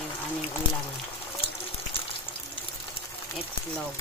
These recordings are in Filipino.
yung aming ulam. Itlog.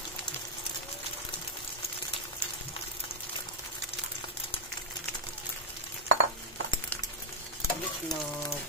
Itlog.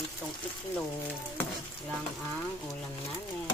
Ditong itlog lang ang ulam namin.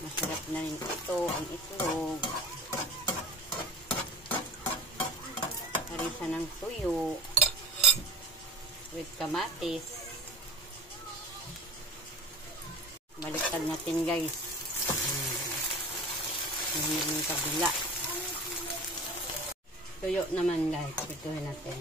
Masarap na rin ito ang itlog. Harisa ng tuyo with kamatis. Baliktad natin guys. Yung kabila. Tuyo naman guys. Ituhin natin.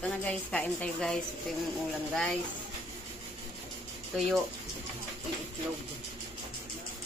Ito na guys. Kain tayo guys. Ito yung ulam guys. Tuyo. Itlog.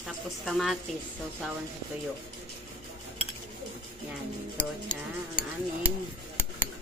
Tapos kamatis. Sausawan sa tuyo. Yan. Ito siya ang aming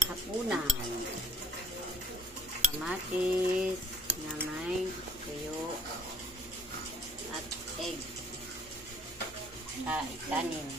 hapunan. Kamatis na may tuyo at egg. Kanin.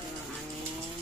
Yung aming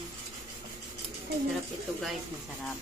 sarap ito guys. Masarap.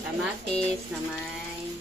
Kamatis na may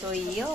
tuyo.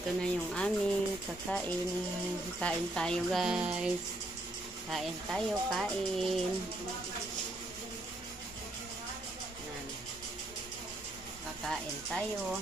Ito na yung aming kakain. Kain tayo guys. Kain tayo, kain. Yan. Kakain tayo.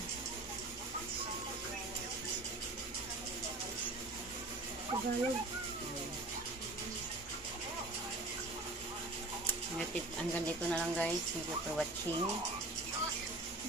Hanggang dito na lang guys. Thank you for watching.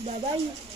Bye bye.